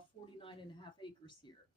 about 49 and a half acres here.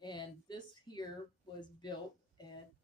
And this here was built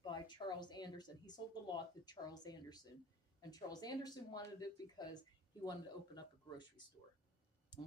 by Charles Anderson. He sold the lot to Charles Anderson. And Charles Anderson wanted it because he wanted to open up a grocery store.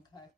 Okay.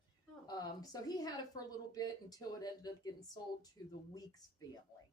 So he had it for a little bit until it ended up getting sold to the Weeks family.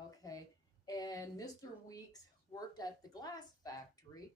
Okay. And Mr. Weeks worked at the glass factory,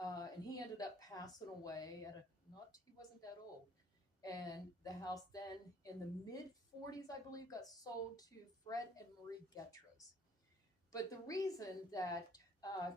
and he ended up passing away at a not he wasn't that old. And the house then in the mid 40s, I believe, got sold to Fred and Marie Getros. But the reason that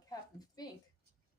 Captain Fink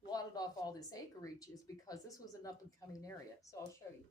lotted off all this acreage is because this was an up and coming area. So I'll show you.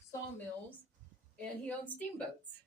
Sawmills, and he owned steamboats.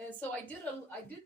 And so I did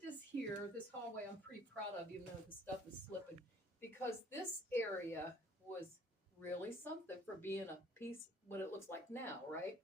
this here, this hallway I'm pretty proud of, even though the stuff is slipping, because this area was really something for being a piece what it looks like now, right?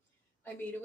I mean, it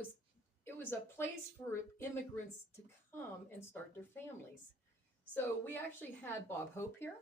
was a place for immigrants to come and start their families. So we actually had Bob Hope here.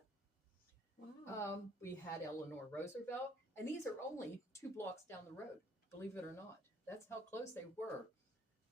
Wow. We had Eleanor Roosevelt, and these are only 2 blocks down the road, believe it or not. That's how close they were.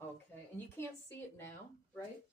Okay, and you can't see it now, right?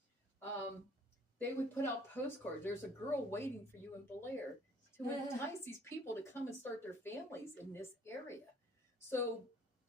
They would put out postcards. There's a girl waiting for you in Blair to entice these people to come and start their families in this area. So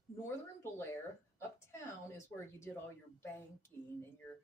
northern Blair, uptown, is where you did all your banking and your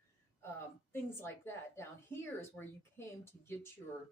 things like that. Down here is where you came to get your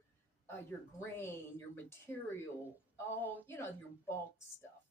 grain, your material, all, your bulk stuff.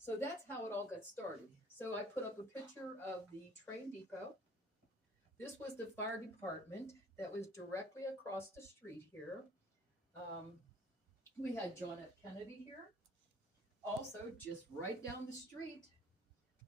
So that's how it all got started. So I put up a picture of the train depot. This was the fire department that was directly across the street here. We had John F. Kennedy here, also just right down the street.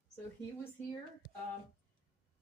So he was here.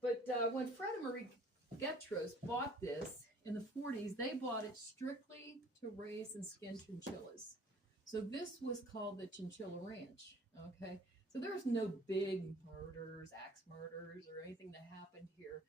But when Fred and Marie Getros bought this in the 40s, they bought it strictly to raise and skin chinchillas. So this was called the Chinchilla Ranch. Okay, so there's no big murders, axe murders, or anything that happened here,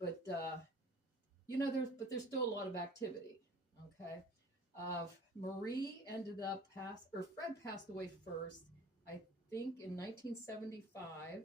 but there's still a lot of activity. Okay, Marie ended up Fred passed away first, I think in 1975.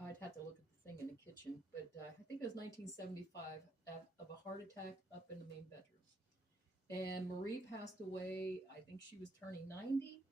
I'd have to look at the thing in the kitchen, but I think it was 1975 of a heart attack up in the main bedroom. And Marie passed away, I think she was turning 90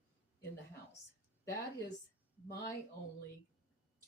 in the house. That is my only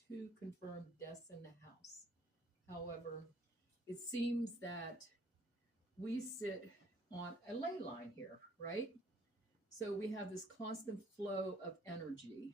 2 confirmed deaths in the house. However, it seems that we sit on a ley line here, right? So we have this constant flow of energy.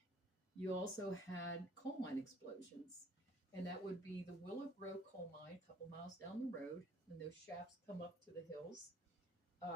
You also had coal mine explosions, and that would be the Willow Grove coal mine a couple miles down the road, and those shafts come up to the hills.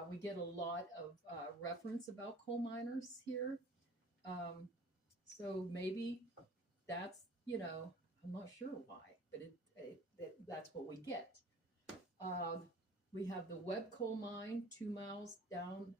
We get a lot of reference about coal miners here. So maybe that's, I'm not sure why, but that's what we get. We have the Webb coal mine 2 miles down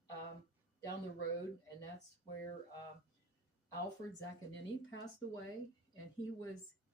the road, and that's where Alfred Zaccanini passed away. And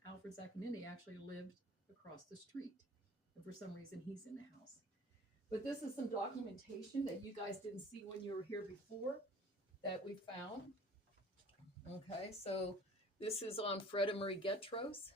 Alfred Zaccanini actually lived across the street. And for some reason, he's in the house. But this is some documentation that you guys didn't see when you were here before that we found. Okay, so this is on Fred and Marie Getros.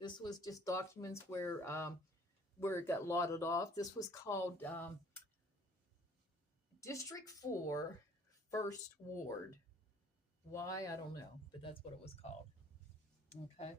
This was just documents where it got lotted off. This was called District 4, First Ward. Why, I don't know, but that's what it was called. Okay.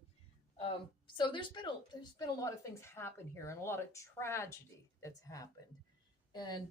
So there's been a lot of things happen here, and a lot of tragedy that's happened. And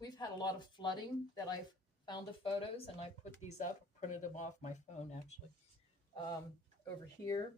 we've had a lot of flooding that I've found the photos, and I put these up, printed them off my phone actually, over here.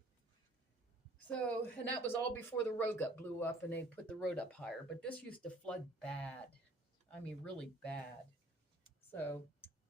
So, and that was all before the road got blew up and they put the road up higher. But this used to flood bad. I mean, really bad. So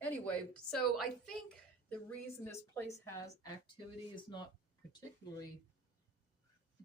anyway, so I think the reason this place has activity is not particularly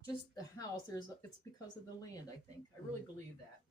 just the house. It's because of the land, I think. I really believe that.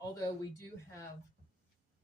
Although we do have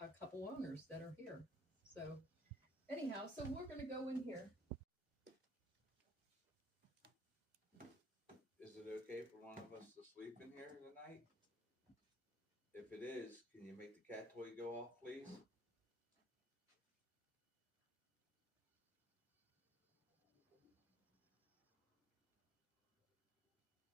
a couple owners that are here. So anyhow, so we're going to go in here. Is it okay for one of us to sleep in here tonight? If it is, can you make the cat toy go off, please?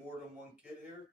more than one kid here?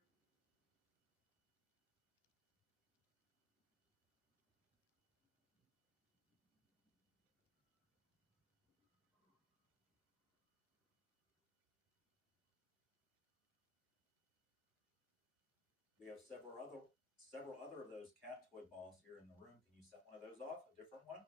We have several other of those cat toy balls here in the room. Can you set one of those off? A different one?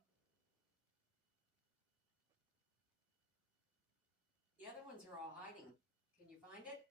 The other ones are all hiding. Can you find it?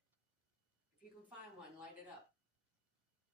If you can find one, light it up.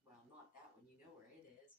Well, not that one. You know where it is.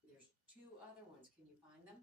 There's 2 other ones. Can you find them?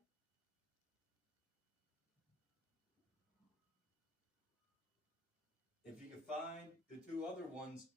If you can find the 2 other ones,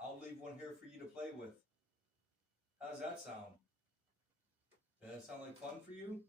I'll leave one here for you to play with. How does that sound? Does that sound like fun for you?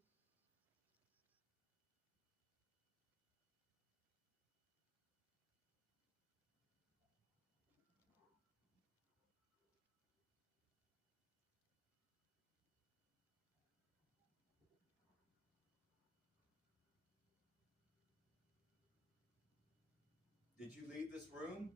Did you leave this room?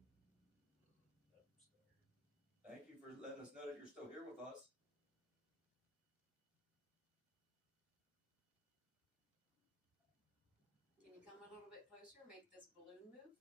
Thank you for letting us know that you're still here with us. Can you come a little bit closer? Make this balloon move.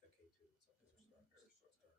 Okay, too. It's up there. Bring it up a little bit.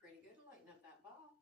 Pretty good at lighting up that ball.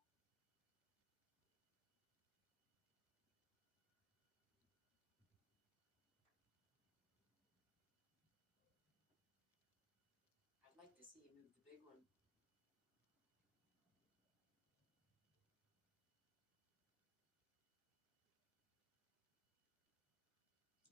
I'd like to see you move the big one.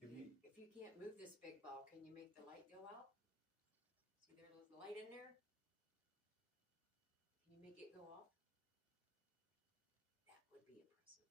If you can't move this big ball, can you make the light go out? See there's a light in there? Can you make it go off? That would be impressive.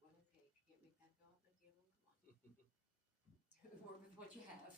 Well, okay, if you can't make that go off, then the other one, come on. Work with what you have.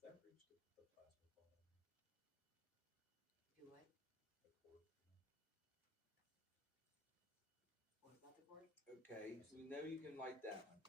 Is that reached the plasma ball? Do what? The cord? What about the cord? Okay, so we know you can light that one.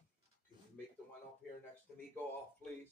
Can you make the one up here next to me go off, please?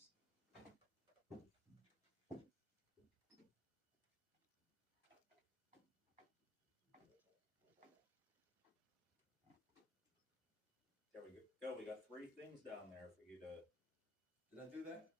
There we go. We got 3 things down there for you to. Did I do that?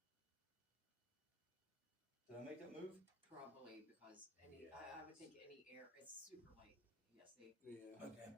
Did I make that move? Probably because I would think any air, it's super light. Yes, they. Yeah. Okay.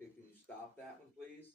Okay, can you stop that one, please?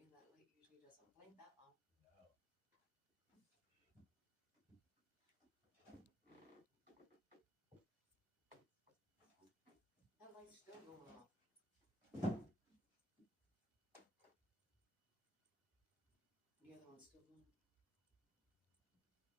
Man, that light usually doesn't blink that long. No. That light's still going off. The other one's still going.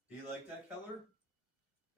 Do you like that color?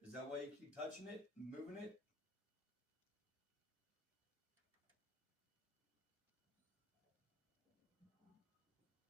Is that why you keep touching it and moving it?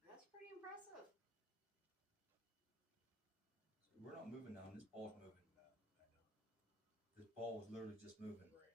That's pretty impressive. We're not moving now. This ball's moving. No, I know. This ball was literally just moving. Right.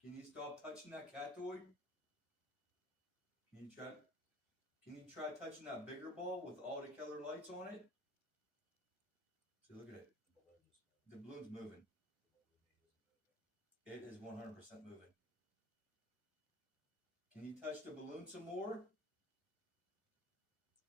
Can you stop touching that cat toy? Can you try? Can you try touching that bigger ball with all the color lights on it? See, look at it. The balloon The balloon's is moving. moving. The balloon is moving. It is 100% moving. Can you touch the balloon some more?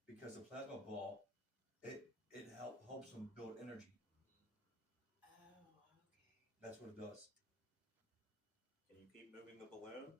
Because the plasma ball, it helps them build energy. Oh, okay. That's what it does. Can you keep moving the balloon?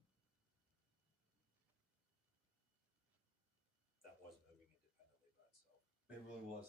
It really was.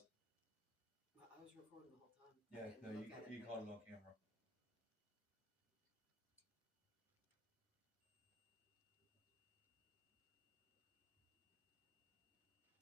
I was recording the whole time. I Yeah, didn't no, look at it, you but- caught it on camera.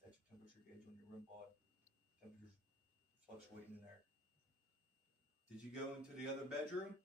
That's your temperature gauge on your REM pod. Temperature's fluctuating in there. Did you go into the other bedroom?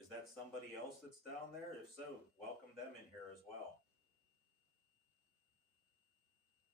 Is that somebody else that's down there? If so, welcome them in here as well.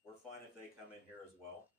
We're fine if they come in here as well.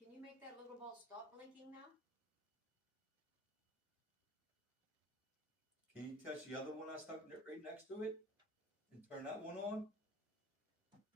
Can you make that little ball stop blinking now? Can you touch the other one I stuck right next to it? And turn that one on?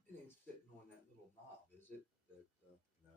It ain't sitting on that little knob, is it? That, No.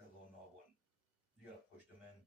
That little knob one. You gotta push them in.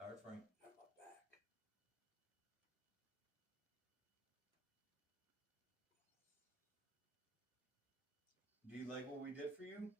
Alright, Frank. at my back. Do you like what we did for you?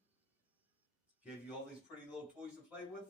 Gave you all these pretty little toys to play with?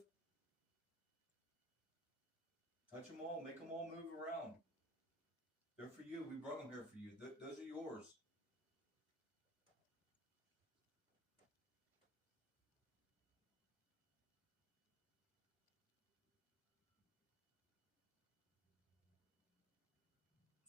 Touch them all, make them all move around. They're for you. We brought them here for you. Those are yours.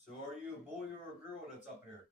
So are you a boy or a girl that's up here?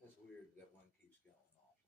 That's weird that one keeps going off like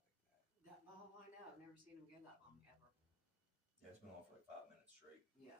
that. Oh, I know. I've never seen him go that long ever. Yeah, it's been off for like 5 minutes straight. Yeah.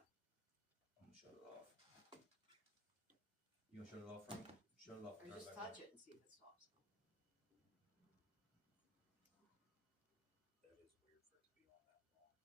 I'm gonna shut it off. You gonna shut it off, Frank? Shut it off. Or turn it just back on. touch it and see if it stops. That is weird for it to be on that long.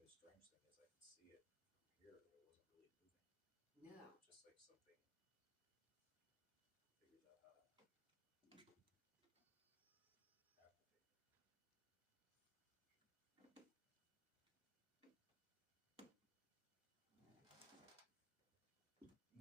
And the strange thing is I can see it from here that it wasn't really moving. No. Just like something figured out how to activate it.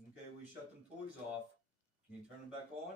Okay, we shut them toys off. Can you turn them back on?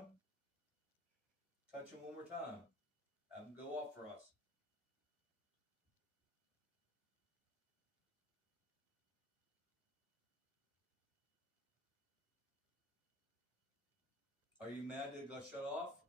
Touch them one more time. Have them go off for us. Are you mad that it got shut off?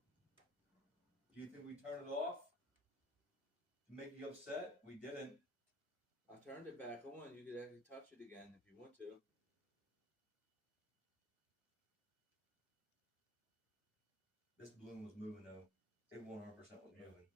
Do you think we turned it off to make you upset? We didn't. I turned it back on. You could actually touch it again if you want to. This balloon was moving though. It 100% was moving.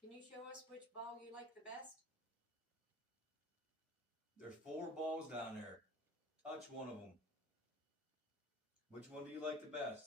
Can you show us which ball you like the best? There's 4 balls down there. Touch one of them. Which one do you like the best?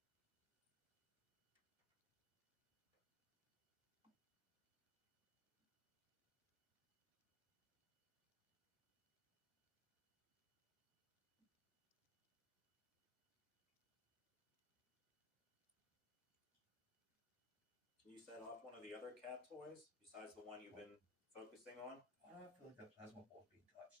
Can you set off one of the other cat toys besides the one you've been focusing on? I feel like that plasma ball's being touched.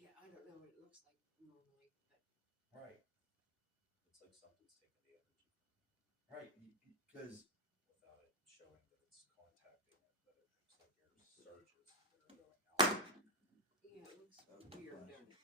Yeah, I don't know what it looks like normally, but Right. It's like something's taking the energy Right. Because without it showing that it's contacting it, but it looks like there's surges that are going out. yeah, it looks weird, don't it?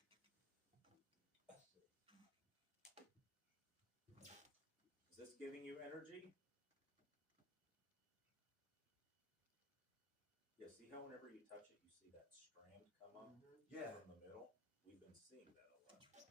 Is this giving you energy? Yeah, see how whenever you touch it, you see that strand come up yeah. from the middle? We've been seeing that a lot.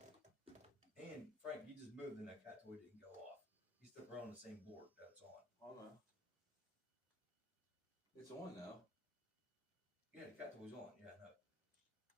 And Frank, you just moved and that cat toy didn't go off. You stuck around the same board that it's on. Hold on. It's on now. Yeah, the cat toy's on. Yeah, no.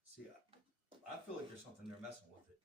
See, I feel like there's something there messing with it.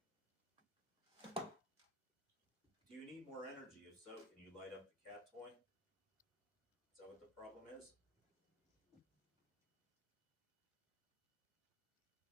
Do you need more energy? If so, can you light up the cat toy? Is that what the problem is?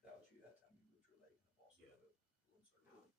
That was you that time you moved your leg and the ball started Yeah. balloon started No, moving.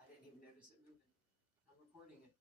I didn't even notice it moving. I'm recording it.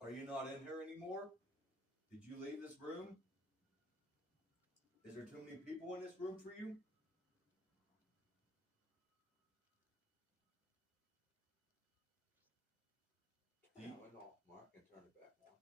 Are you not in here anymore? Did you leave this room? Is there too many people in this room for you? Yeah, I went off mark and turned it back on.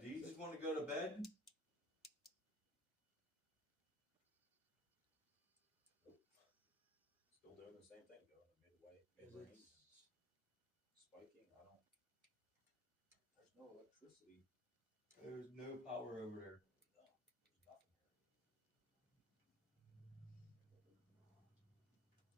Do you just want to go to bed? Still doing the same thing, going to mid-range and spiking. There's no electricity. There's no power over there. No, there's nothing here.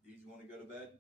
Do you just want to go to bed?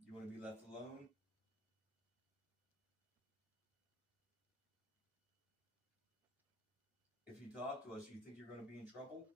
You want to be left alone? If you talk to us, you think you're going to be in trouble?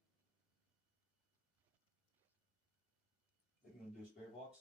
Think you're going to do a spirit box?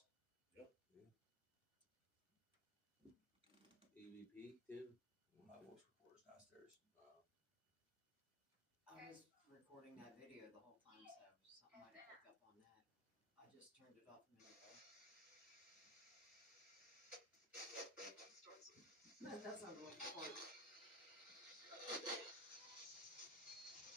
EVP too. My voice recorder's downstairs. I was recording that video the whole time, so something might have picked up on that. I just turned it off a minute ago. That sounded like a fart.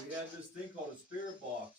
We have this thing called a spirit box.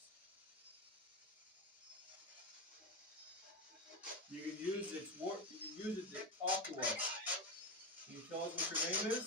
You can use its work. You can use it to talk to us. Can you tell us what your name is?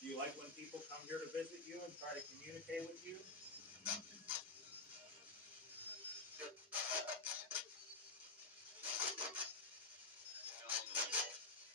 Do you like when people come here to visit you and try to communicate with you?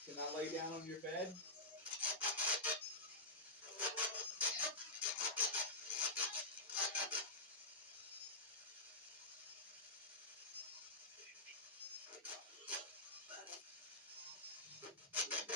Can I lay down on your bed?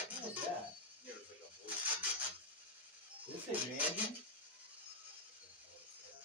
What was that? There's like a voice. Did it say Mandy?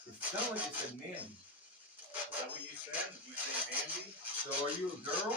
It sounded like it said Mandy. Is that what you said? Did you say Mandy? So are you a girl?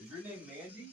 Is your name Mandy?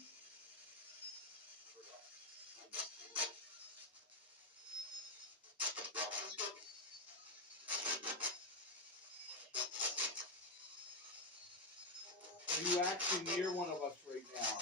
Are you actually near one of us right now?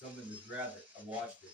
Something just grabbed it. I watched it.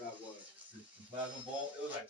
Yeah, what? The plasma ball. It was like.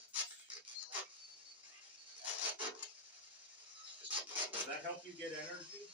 Does that help you get energy?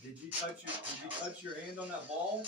Did you touch your hand on that ball?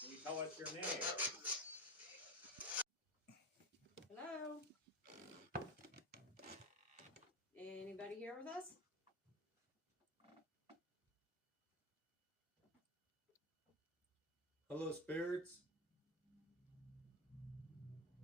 Can you tell us your name? Hello? Anybody here with us? Hello, spirits.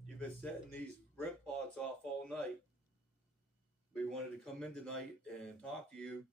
You've been setting these REM pods off all night. We wanted to come in tonight and talk to you.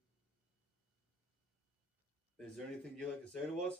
Is there anything you'd like to say to us?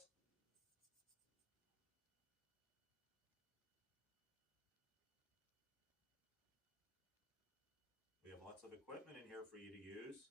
We have lots of equipment in here for you to use.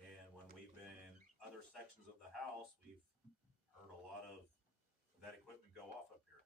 And when we've been in other sections of the house, we've heard a lot of that equipment go off up here.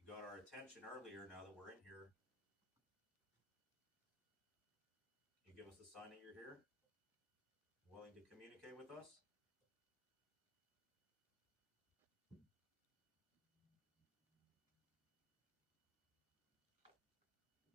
You got our attention earlier. Now that we're in here, can you give us a sign that you're here? Willing to communicate with us?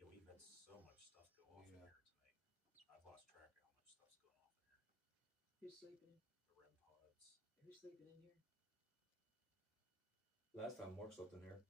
Yeah, we've had so much stuff go off in here tonight. I've lost track of how much stuff's going off in here. Who's sleeping? The REM pods. Who's sleeping in here? Last time Mark slept in here.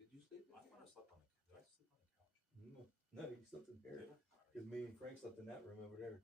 Did you sleep in I here? thought I slept on the. Did I sleep on the couch? No, he slept in here. Did I? Because me and Frank slept in that room over there.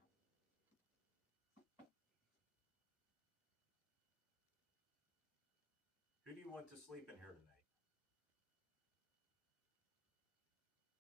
Who do you want to sleep in here tonight?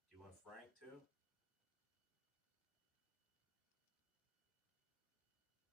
Do you want Frank too?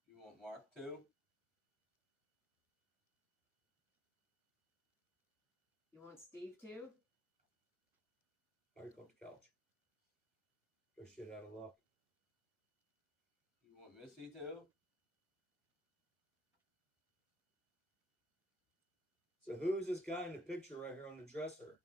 You want Mark too? You want Steve too? I already called the couch. Go shit out of luck. You want Missy too? So who is this guy in the picture right here on the dresser?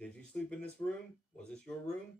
Did you sleep in this room? Was this your room?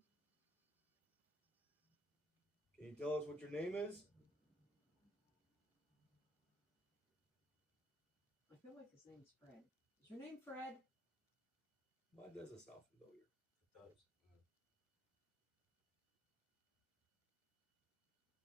Can you tell us what your name is? I feel like his name's Fred. Is your name Fred? Why does it sound familiar? It does.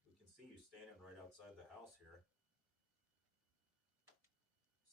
We can see you standing right outside the house here.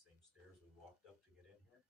Same stairs we walked up to get in here.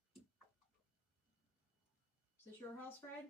Is this your house, Fred?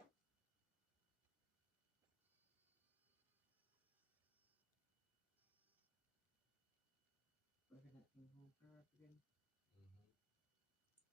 Look at that thing going far up again.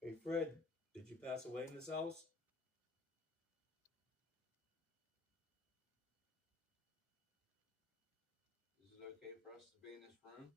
Hey Fred, did you pass away in this house? Is it okay for us to be in this room?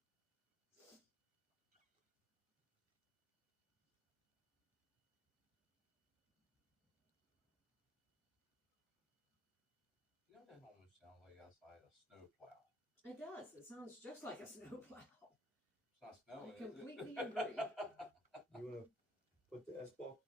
You know that almost sounds like outside a snowplow. It does. It sounds just like a snowplow. It's not snowing, I is it? completely agree. You want to put the S-ball?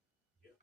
Yeah.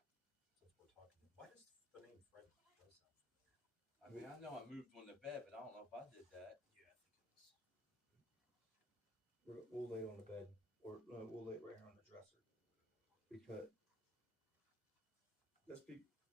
Since we're talking, why does the name Fred does sound familiar? I mean, I know I moved on the bed, but I don't know if I did that. Yeah, I think it was. We'll lay on the bed, or we'll lay it right here on the dresser. Because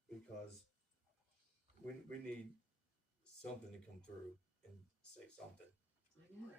because we need something to come through and say something. I know.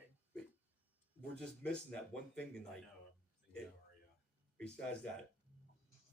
We're just missing that one thing I tonight. know. I'm thinking, yeah. Besides that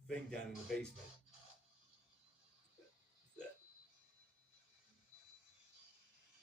thing down in the basement.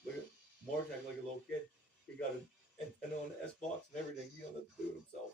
Look at Mark acting like a little kid. He got an antenna on the S-box and everything. He don't have to do it himself.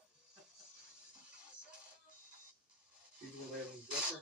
He's the one laying on the dresser.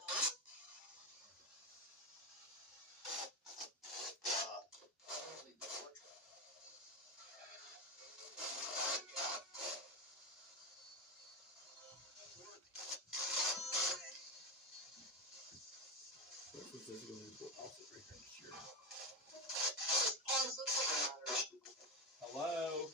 Hello?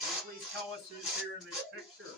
Can you please tell us who's here in this picture?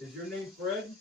Is your name Fred?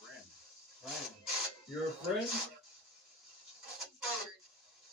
Friend. Friend. You're a friend?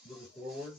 Looking forward.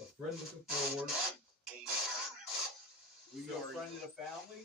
A friend looking forward. We So go are friend of the family?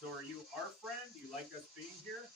So are you our friend? Do you like us being here?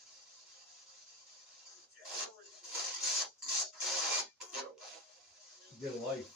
Get a life.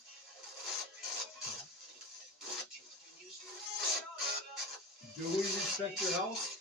Do we respect your house?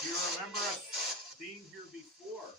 Do you remember us being here before?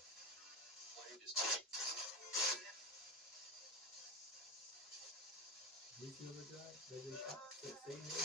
Who's the other guy? Same here?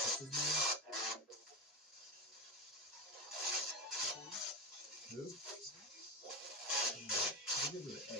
What's his name? Who? Begin with an A.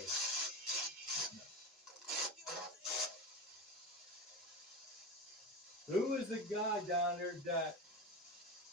No. Who is the guy down there that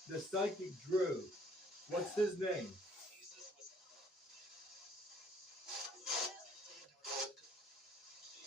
the psychic drew? What's his name?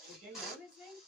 Did they know his name?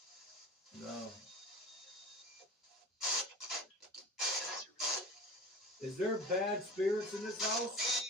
Is there bad spirits in this house?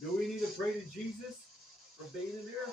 Do we need to pray to Jesus for being in here? The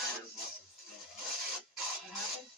spirit box is still down. What happened?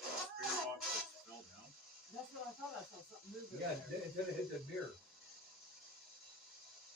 The spirit box is still down. That's what I thought. I saw something moving. Yeah, over there. then it hit the mirror.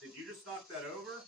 Did you just knock that over?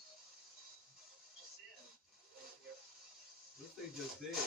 This thing just did. Did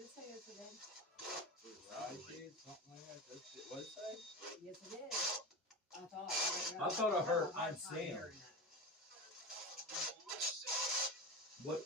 it say yes, it did? I did something like that. That's it. What'd it say? Yes, it did. I thought. I thought I heard, had a hard "I'm time Sam." hearing that.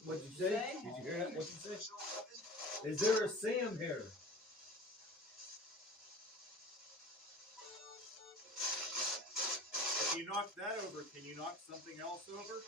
What'd you say? Did you hear that? What'd you say? Is there a Sam here? If you knock that over, can you knock something else over?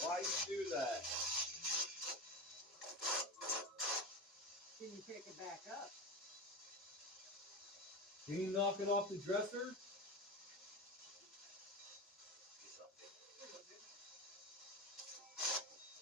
Why you do that? Can you pick it back up? Can you knock it off the dresser?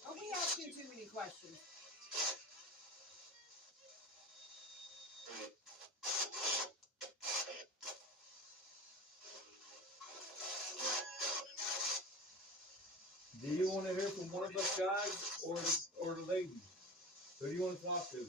Are we asking too many questions? Do you want to hear from one of us guys or the lady? Who do you want to talk to?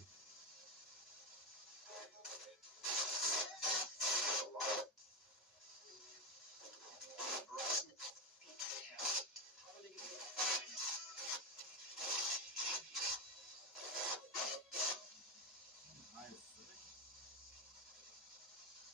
Highest setting.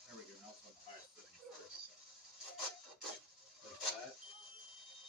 There we go. Now it's on the highest setting. Like that?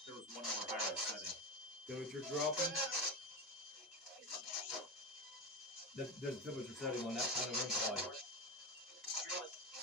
There was one more higher setting. Is that what you're dropping? The temperature setting on that kind of room supply.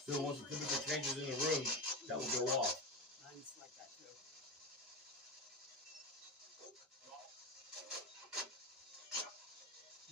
So once the temperature changes in the room, that will go off. Mine's like that too.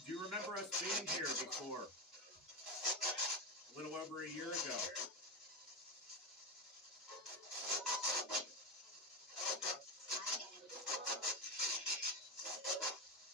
Do you remember us being here before? A little over a year ago.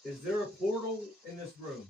Is there a portal in this room?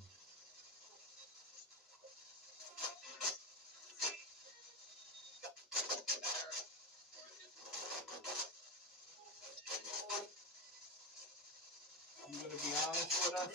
You gonna be honest with us?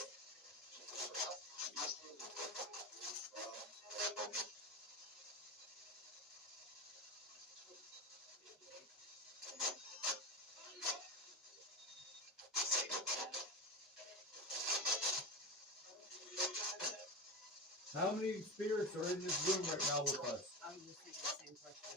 How many spirits are in this room right now with us? I was just thinking the same question.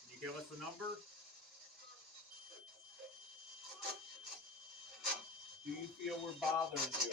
Can you give us a number? Do you feel we're bothering you?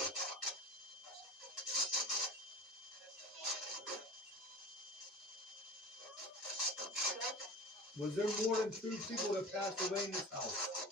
Was there more than 2 people that passed away in this house?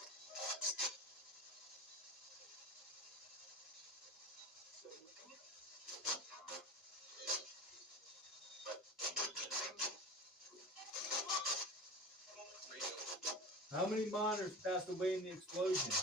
How many miners passed away in the explosion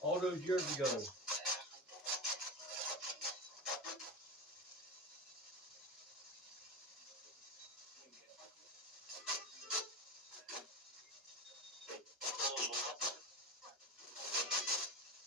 all those years ago?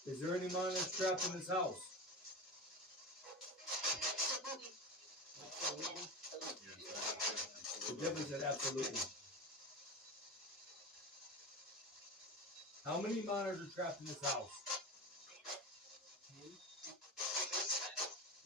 Is there any miners trapped in this house? Absolutely. Yes, The devil said absolutely. How many miners are trapped in this house?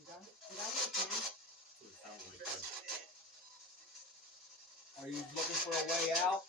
10. Did I hear 10? It sounds like that. Are you looking for a way out?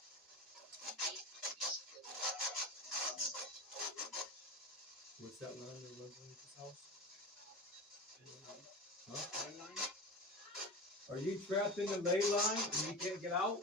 What's that line that runs underneath this house? Huh? Ley line? Are you trapped in the ley line and you can't get out?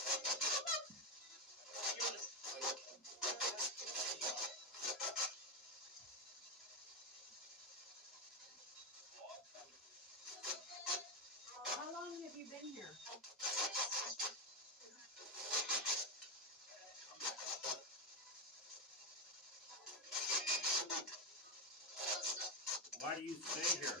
you stay here?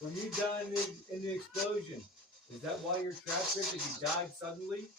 When you died in the explosion, is that why you're trapped here? Because you died suddenly?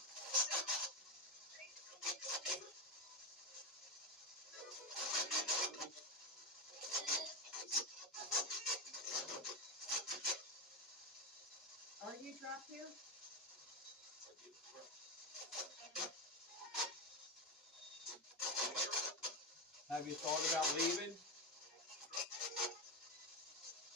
Are you trapped here? Have you thought about leaving?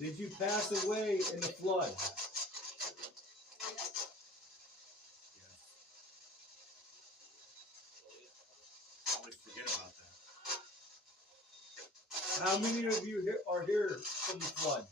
Did you pass away in the flood? Yes. Always forget about that. How many of you are here from the flood?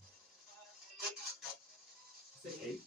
Say 8.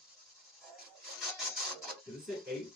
Did it say 8?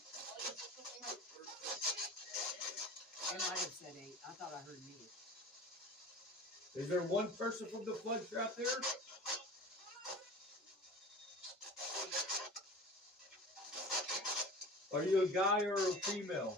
It might have said 8. I thought I heard me. Is there one person from the flood trapped there? Are you a guy or a female?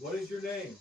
What is your name?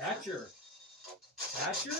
Hatcher. Hatcher?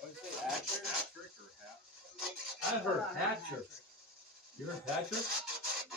What did you say, Asher? Patrick or Hap? I heard I heard Hatcher. You heard Hatcher?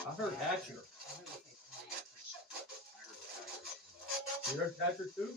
I heard Hatcher. I heard it say Patrick. I heard Patrick. You heard Patrick too?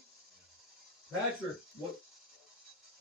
Patrick, what?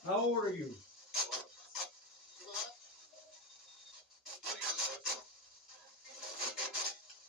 How old are you?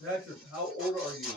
Patrick, how old are you?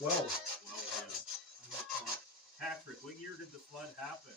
12. Well, yeah. Patrick, what year did the flood happen?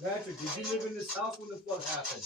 Patrick, did you live in this house when the flood happened?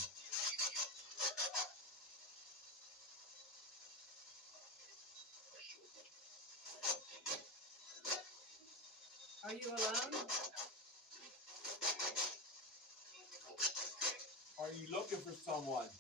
Are you alone? Are you looking for someone?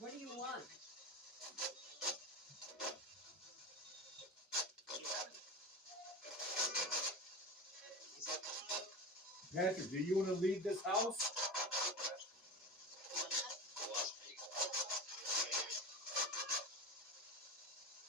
What do you want? Patrick, do you want to leave this house?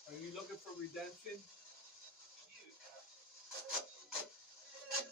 Are you looking for redemption?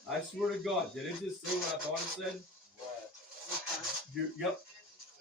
I swear to God, did it just say what I thought it said? What? Yep.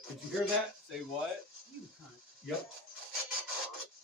Did you hear that? Say what? You cunt. Yep.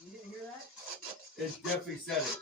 You didn't hear that? It definitely said it.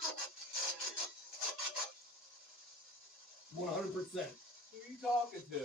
100%. Who are you talking to?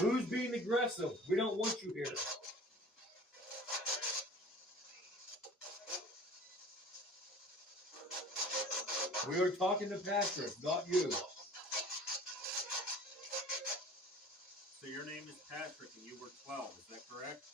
Who's being aggressive? We don't want you here. We are talking to Patrick, not you. So your name is Patrick and you were 12, is that correct?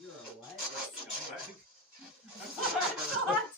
You're a what? Scumbag. That's what I heard.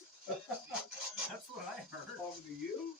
That's what I heard. Talking to you?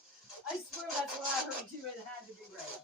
I swear that's what I heard too. It had to be right.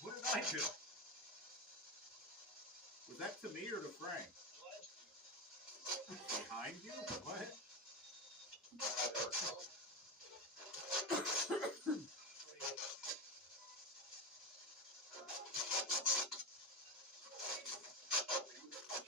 What did I do? Was that to me or to Frank? Behind you? What?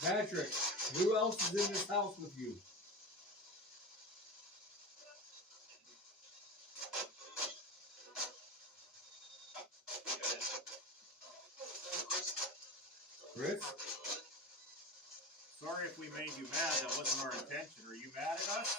Patrick, who else is in this house with you? Chris? Sorry if we made you mad. That wasn't our intention. Are you mad at us?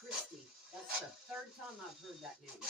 Christy. That's the third time I've heard that name.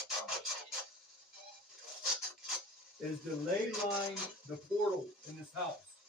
Is the ley line the portal in this house?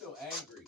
so angry?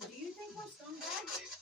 Do you think we're scumbags?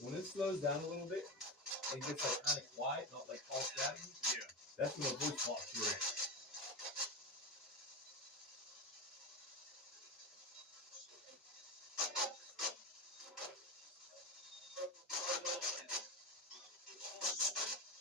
When it slows down a little bit and gets like kind of quiet, not like all chatting, Yeah. that's when the voice pops through.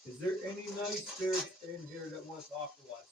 Is there any nice spirits in here that want to talk to us?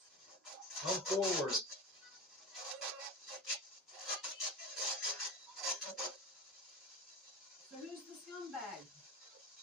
Come forward. So who's the scumbag?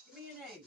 Give me a name.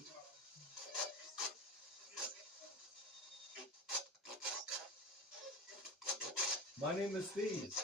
My name is Steve.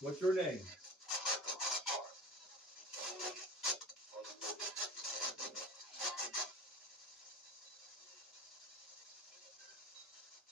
What's your name?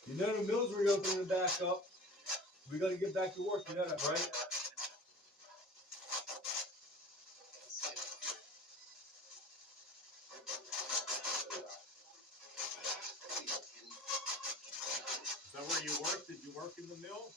You know the mill's reopening back up. We got to get back to work. You know that, right? Is that where you work? Did you work in the mill?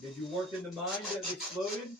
Did you work in the mine that exploded?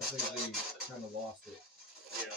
I think we kind of lost it. Yeah.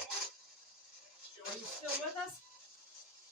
Are you still with us?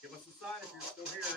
Give us a sign if you're still here.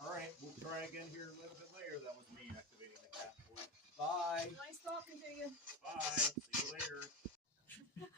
All right, we'll try again here a little bit later. That was me activating the cat boy. Bye. Nice talking to you. Bye. See you later. That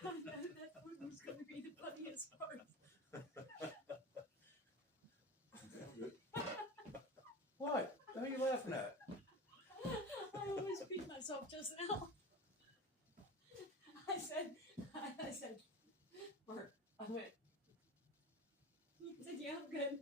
one was going to be the funniest part. What? What are you laughing at? I always beat myself just now. I said, or I went, he said, yeah, I'm good.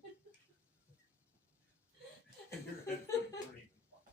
Your headphones weren't even on.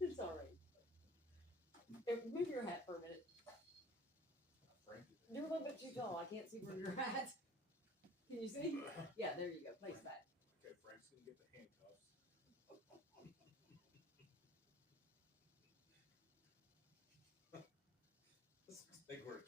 It's all right. Hey, move your hat for a minute. You're a little bit too tall. I can't see where you're at. Can you see? Yeah, there you go. Place that. Okay, Frank's gonna get the handcuffs. They were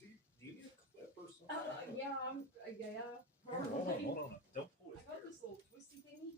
do you need a clip or something? Yeah, yeah. Here, hold on. Don't pull I it. got this little twisty thingy.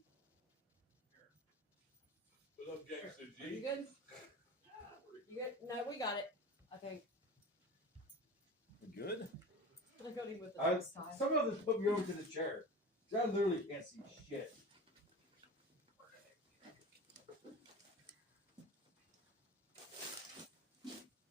What up, Gangster Are you G? good? You good? No, we got it. I think. Good? I got him with the I, next time. some of us put me over to the chair. I literally can't see shit.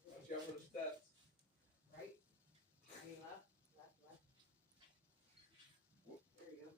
Watch out for the steps. Right? Any left? Left. There you go.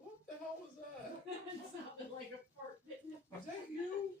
What the hell was that? It sounded like a fart, didn't it? Was that you?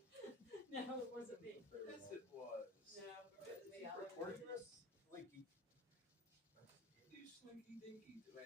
No, it wasn't me. Yes, it was. No, it wasn't me. I Recording was- this? Slinky. You slinky dinky, man.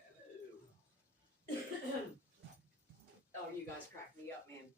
Ew. Oh, you guys cracked me up, man.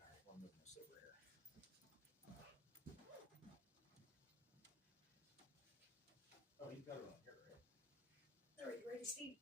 Alright, we'll move this over here. Oh, you got it on here, right? Are you ready, Steve?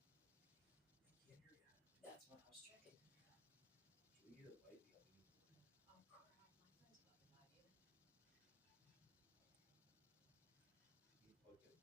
I can't hear you. That's what I was checking. Do we need a light? Yeah, we need a light. Oh, crap. My phone's about to die, dude. You plug it.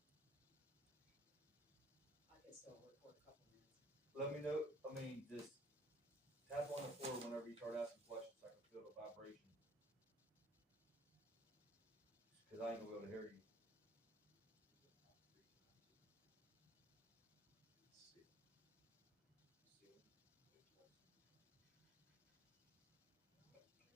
I can still record a couple minutes. Let me know. I mean, just tap on the floor whenever you start asking questions so I can feel the vibration. Because I ain't gonna be able to hear you. Let's see. See.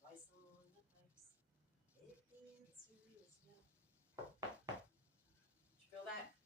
Twice on you feel that?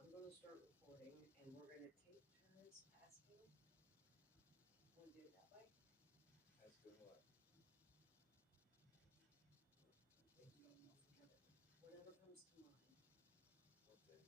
I'm gonna start recording and we're gonna take turns asking. Wanna do it that way? That's good one. Whatever comes to mind. Okay.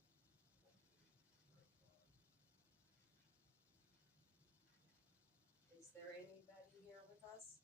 Is there anybody here with us?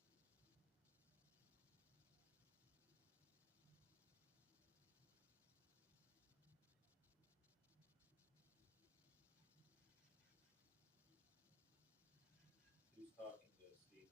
Who's talking to Stephen?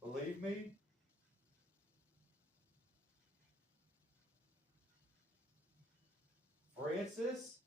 Believe me, Francis,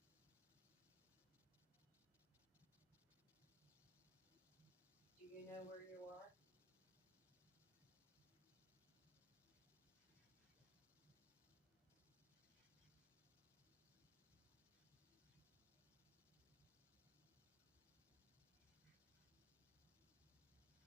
Do you know where you are?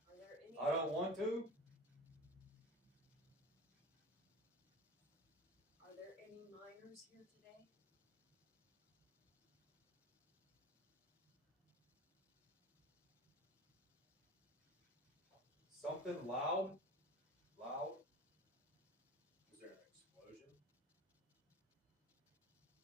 Are there any? I don't want to. Are there any minors here today? Something loud? Loud? Was there an explosion?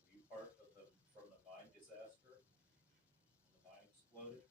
Were you part of from the mine disaster? When the mine exploded?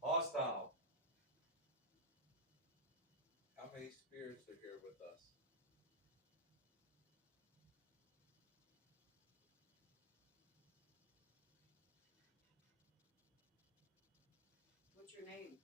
Hostile. How many spirits are here with us? What's your name?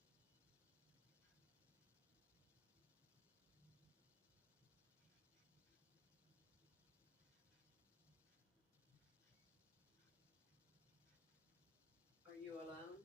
Are you alone?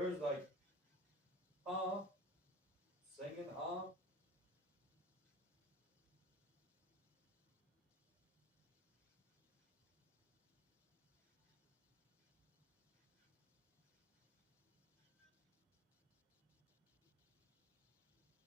There's like, singing,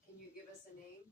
Can you give us a name?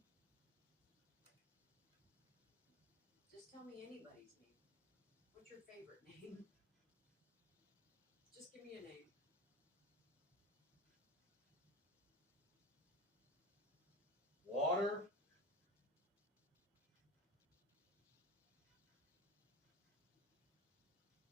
Just tell me anybody's name. What's your favorite name? Just give me a name. water.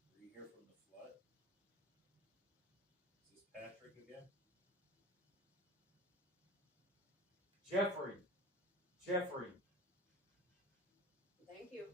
Were you here from the flood? Is this Patrick again? Jeffrey. Jeffrey. Thank you.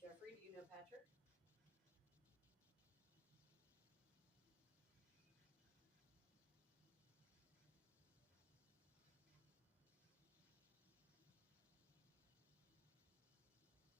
Jeffrey, do you know Patrick?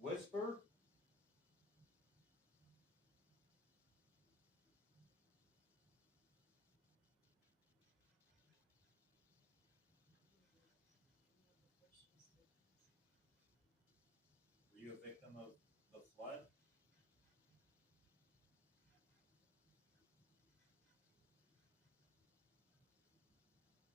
Whisper. Were you a victim of the flood?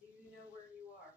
Do you know where you are?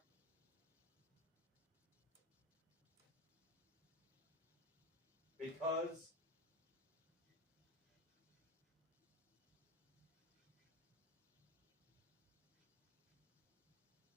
Because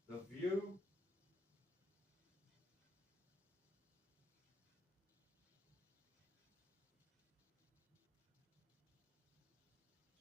the view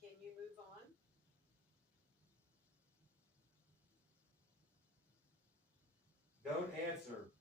Can you move on? don't answer.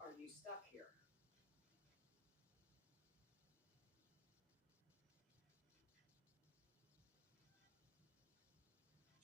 Are you stuck here?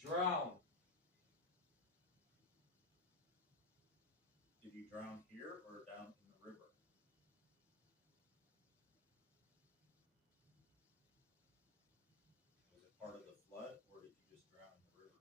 Drown. Did you drown here or down in the river? Was it part of the flood or did you just drown in the river?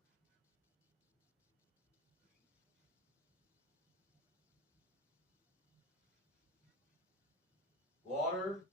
water.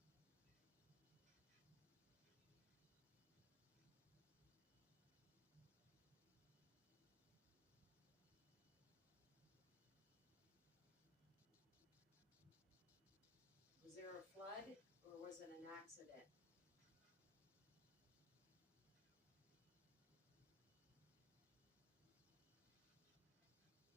Was there a flood or was it an accident?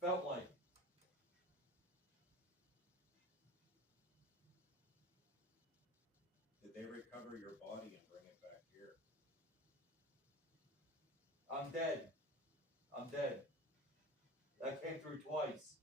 Felt like. Did they recover your body and bring it back here? I'm dead. I'm dead. That came through twice.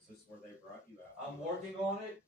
Is this where they brought you out? I'm working on it.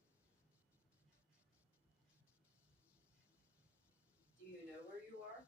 Do you know where you are?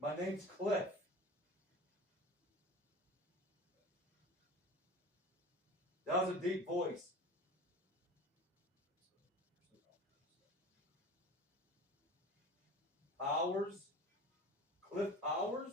My name's Cliff. That was a deep voice. Powers? Cliff Powers?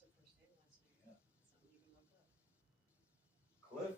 That's the first name, last name. Yeah. Something you can look up. Cliff?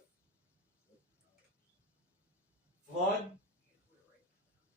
Flood? Yeah, we're right.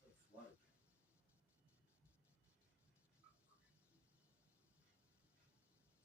The flood.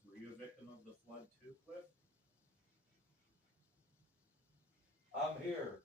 Were you a victim of the flood too, Cliff? I'm here.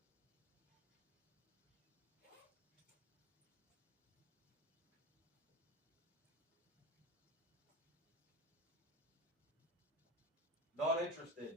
Not interested.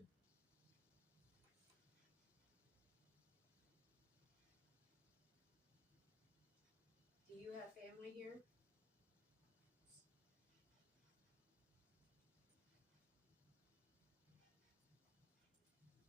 Do you have family here?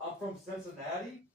I'm from Cincinnati.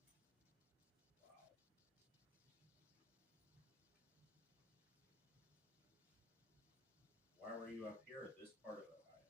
Why were you up here at this part of Ohio?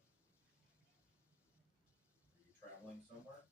Are you traveling somewhere?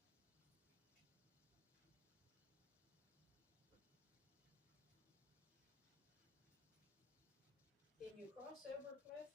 Can you cross over, Cliff?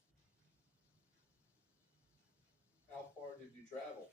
How far did you travel?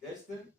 Distant?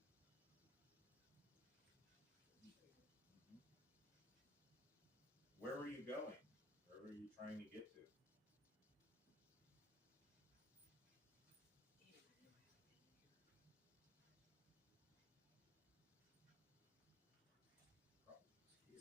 Where were you going? Where were you trying to get to?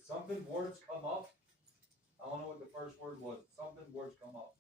Something words come up. I don't know what the first word was. Something words come up.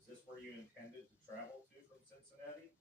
Is this where you intended to travel to from Cincinnati?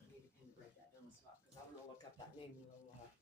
I need a pen to write that down so because I'm gonna look up that name a little while.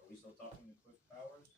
Are we still talking to Cliff Powers?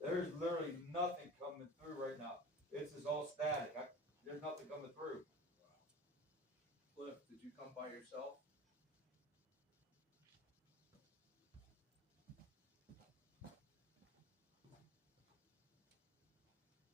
There's literally nothing coming through right now. This is all static. There's nothing coming through. Cliff, did you come by yourself?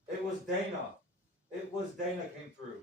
It was Dana. It was Dana came through.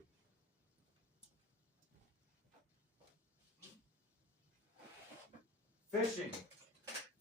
Fishing.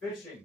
Fishing.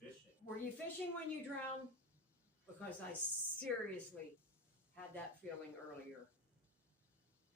Fishing. Were you fishing when you drowned? Because I seriously had that feeling earlier.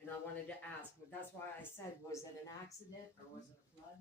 And I wanted to ask, but that's why I said, was it an accident or was it a flood?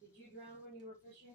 Did you drown when you were fishing?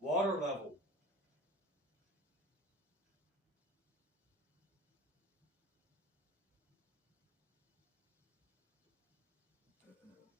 Water level.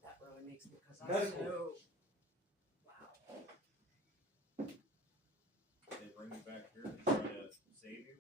That really makes me, because I Medical. so, wow. Did they bring you back here to try to save you?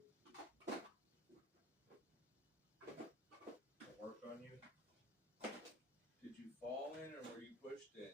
fall in or were you pushed in?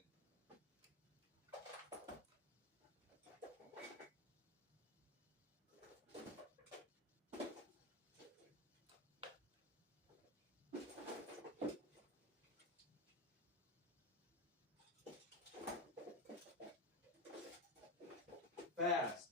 Fast.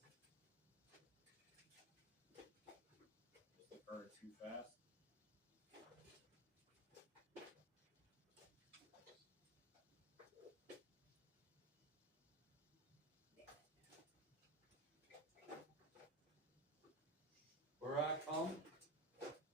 Was the current too fast? Where I come,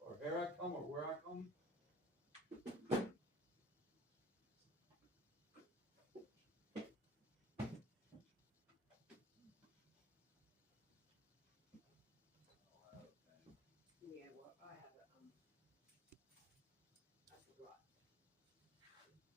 or here I come, or where I come. Yeah, well, I have it. I forgot.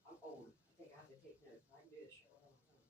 I'm old. I think I have to take notes. I can do this shit all the time.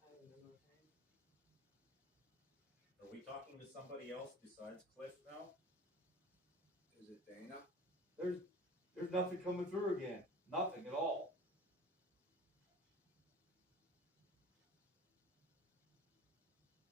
I don't remember thing. Are we talking to somebody else besides Cliff now? Is it Dana? There's nothing coming through again. Nothing at all.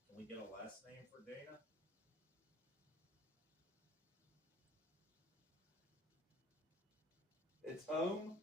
Can we get a last name for Dana? It's home.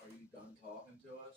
Are you done talking to us?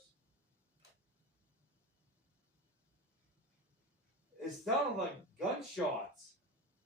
It sounded like gunshots.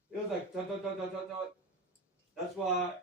It was like dot dot dot dot dot dot. That's why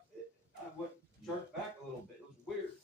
I went jerked back a little bit. It was weird.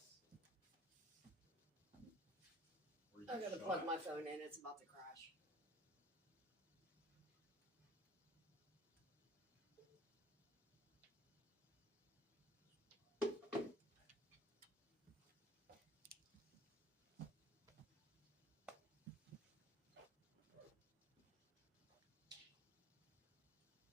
Were you I gotta shot? plug my phone in. It's about to crash.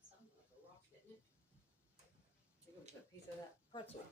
Sounded like a rock, didn't it? I think it was a piece of that pretzel.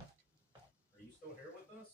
Are you still here with us?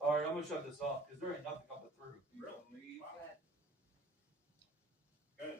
All right, I'm gonna shut this off because there ain't nothing coming through. You gonna leave? Wow. But Good.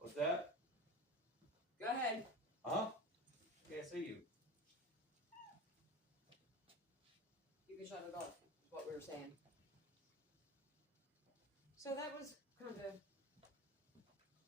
What's that? go ahead. Huh? Can't see you. You can shut it off, is what we were saying. So that was kind of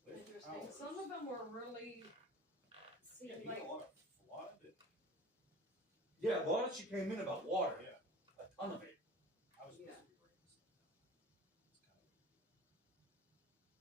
Cliff interesting. Towers. Some of them were really Yeah, seemed he's like a lot of flood. Yeah, a lot of shit came in about water. Yeah. A ton of it. I was Yeah. supposed to be writing this down.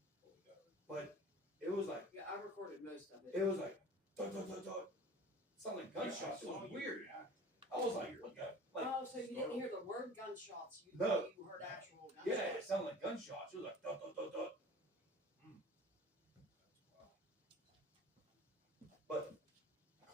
It's kind of what we got. But it was like yeah, I recorded most of it. it was like dot dot dot dot. It sounded like gunshots. It was weird. I was like, what the? Like, Oh, so you didn't hear the word gunshots? You No. you heard actual gunshots. yeah, it sounded like gunshots. It was like dot dot dot dot. But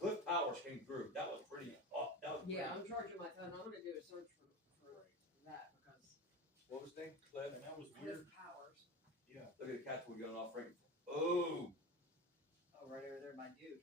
Cliff Towers came through. That was pretty. That was Yeah, pretty. I'm charging my phone. I'm gonna do a search for that because What was his name? Cliff? And that was Cliff weird. Powers. Yeah. Look at the cats were going off right. Oh, Oh, right over there, my dude.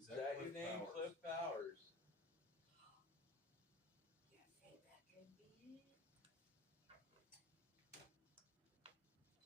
Is that your name? Powers? Cliff Powers. Yeah, I think that could be it.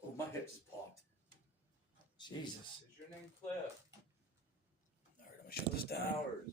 oh, my head just popped. Jesus. Is your name Cliff All right, I'm gonna shut this down. Powers?